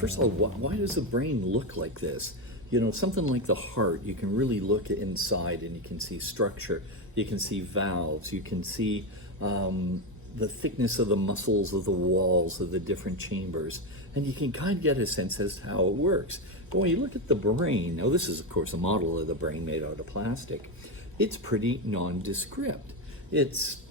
First of all, why does the brain look like this? You know, something like the heart, you can really look inside and you can see structure, you can see valves, you can see the thickness of the muscles of the walls of the different chambers, and you can kind of get a sense as to how it works. But when you look at the brain, now this is of course a model of the brain made out of plastic, it's pretty nondescript. It's,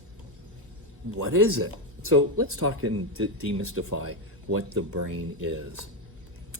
what is it? So let's talk and demystify what the brain is.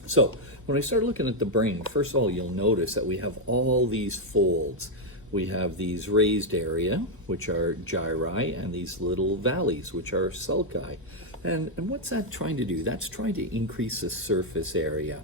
So when I start looking at the brain, first of all, you'll notice that we have all these folds. We have these raised area, which are gyri, and these little valleys, which are sulci. And what's that trying to do? That's trying to increase the surface area.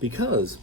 Because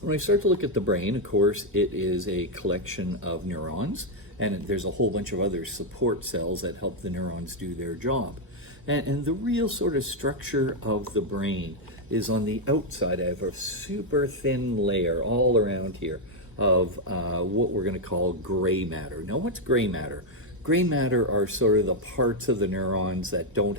when I start to look at the brain, of course, it is a collection of neurons, and there's a whole bunch of other support cells that help the neurons do their job. And the real sort of structure of the brain is on the outside. I have a super thin layer all around here of what we're going to call gray matter. Now, what's gray matter? Gray matter are sort of the parts of the neurons that don't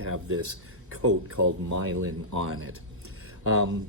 have this coat called myelin on it. And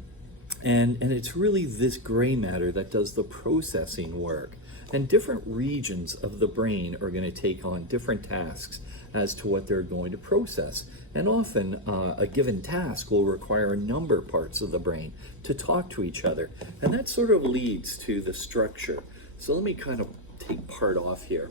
it's really this gray matter that does the processing work. And different regions of the brain are going to take on different tasks as to what they're going to process. And often a given task will require a number of parts of the brain to talk to each other. And that sort of leads to the structure. So let me kind of take part off here.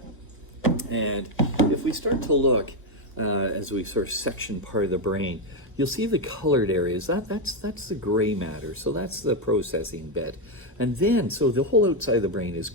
And if we start to look, as we sort of section part of the brain, you'll see the colored areas. That's the gray matter. So that's the processing bit. And then, so the whole outside of the brain is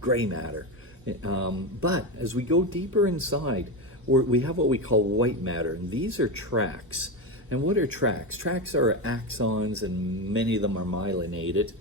gray matter. But as we go deeper inside, we have what we call white matter, and these are tracks. And what are tracks? Tracks are axons, and many of them are myelinated,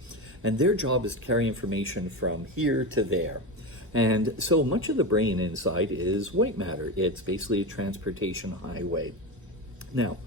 and their job is to carry information from here to there. And so much of the brain inside is white matter. It's basically a transportation highway. Now,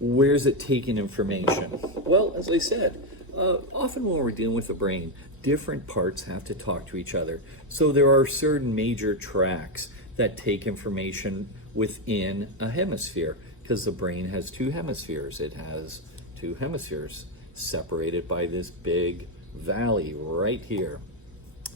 where's it taking information? Well, as I said, often when we're dealing with the brain, different parts have to talk to each other. So there are certain major tracks that take information within a hemisphere, because the brain has two hemispheres. It has two hemispheres separated by this big valley right here.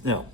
Now,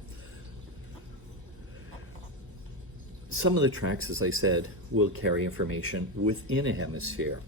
some of the tracks, as I said, will carry information within a hemisphere.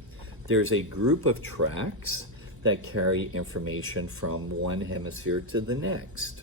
There's a group of tracks that carry information from one hemisphere to the next.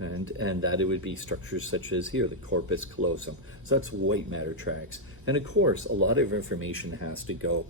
And that it would be structures such as here, the corpus callosum. So that's white matter tracks. And of course, a lot of information has to go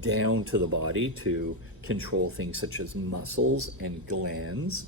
down to the body to control things such as muscles and glands.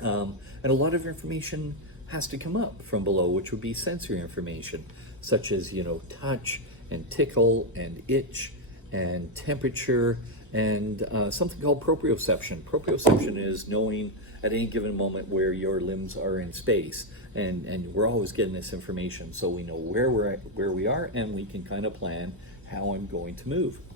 And a lot of information has to come up from below, which would be sensory information, such as, you know, touch and tickle and itch and temperature and something called proprioception. Proprioception is knowing at any given moment where your limbs are in space, and we're always getting this information, so we know where we are, and we can kind of plan how I'm going to move.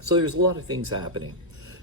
So there's a lot of things happening.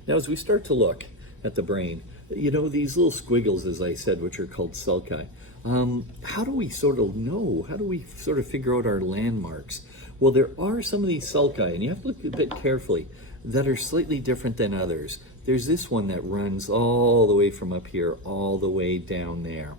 Now, as we start to look at the brain, you know, these little squiggles, as I said, which are called sulci, how do we sort of know? How do we sort of figure out our landmarks? Well, there are some of these sulci, and you have to look a bit carefully, that are slightly different than others. There's this one that runs all the way from up here, all the way down there.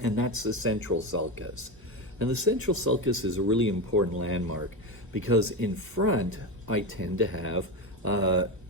And that's the central sulcus. And the central sulcus is a really important landmark because in front, I tend to have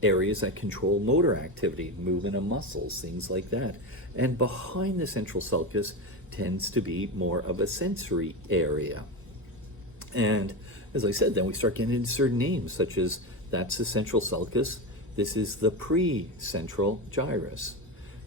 areas that control motor activity, movement of muscles, things like that. And behind the central sulcus tends to be more of a sensory area. And as I said, then we start getting into certain names, such as that's the central sulcus. This is the pre-central gyrus,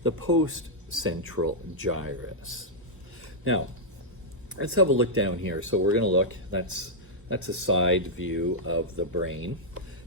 the post-central gyrus. Now, let's have a look down here. So we're going to look, that's a side view of the brain.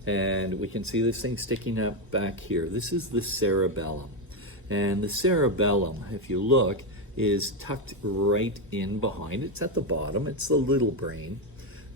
And we can see this thing sticking up back here. This is the cerebellum. And the cerebellum, if you look, is tucked right in behind. It's at the bottom. It's the little brain.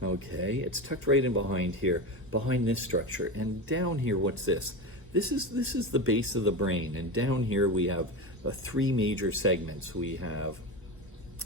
Okay, it's tucked right in behind here, behind this structure. And down here, what's this? This is the base of the brain. And down here we have three major segments. We have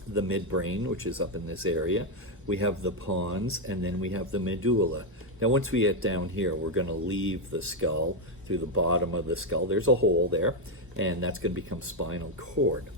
the midbrain, which is up in this area. We have the pons, and then we have the medulla. Now, once we get down here, we're going to leave the skull through the bottom of the skull. There's a hole there, and that's going to become spinal cord.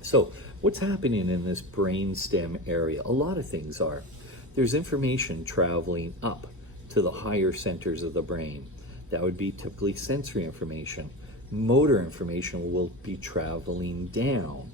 So what's happening in this brainstem area? A lot of things are. There's information traveling up to the higher centers of the brain. That would be typically sensory information. Motor information will be traveling down.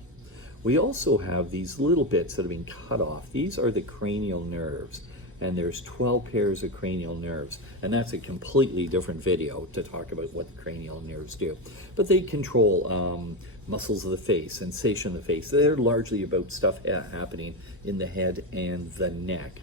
We also have these little bits that have been cut off. These are the cranial nerves, and there's 12 pairs of cranial nerves, and that's a completely different video to talk about what the cranial nerves do. But they control muscles of the face, sensation of the face. They're largely about stuff happening in the head and the neck.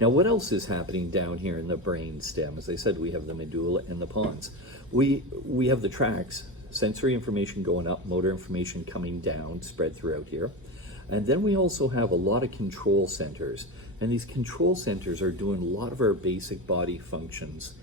Now, what else is happening down here in the brain stem? As I said, we have the medulla and the pons. We have the tracks, sensory information going up, motor information coming down, spread throughout here. And then we also have a lot of control centers. And these control centers are doing a lot of our basic body functions,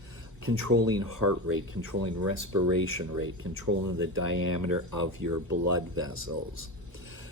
controlling heart rate, controlling respiration rate, controlling the diameter of your blood vessels.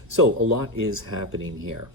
So a lot is happening here.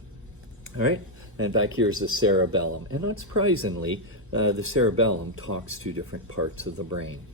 All right, and back here's the cerebellum. And not surprisingly, the cerebellum talks to different parts of the brain.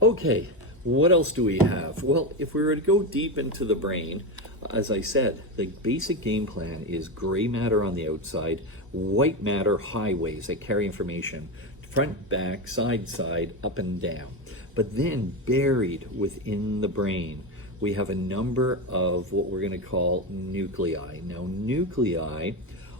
Okay, what else do we have? Well, if we were to go deep into the brain, as I said, the basic game plan is gray matter on the outside, white matter highways that carry information, front, back, side, up and down. But then buried within the brain, we have a number of what we're going to call nuclei. Now, nuclei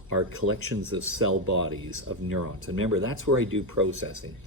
are collections of cell bodies of neurons. And remember, that's where I do processing.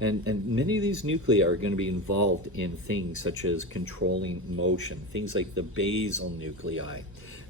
And many of these nuclei are going to be involved in things such as controlling motion, things like the basal nuclei.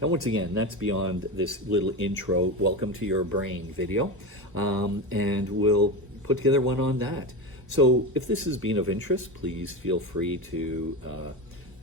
And once again, that's beyond this little intro, welcome to your brain video. And we'll put together one on that. So if this has been of interest, please feel free to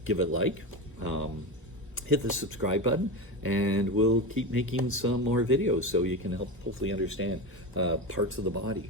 give it a like, hit the subscribe button, and we'll keep making some more videos so you can help hopefully understand parts of the body.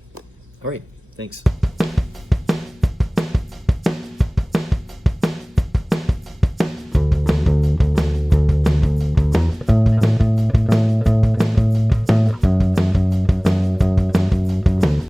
All right, thanks.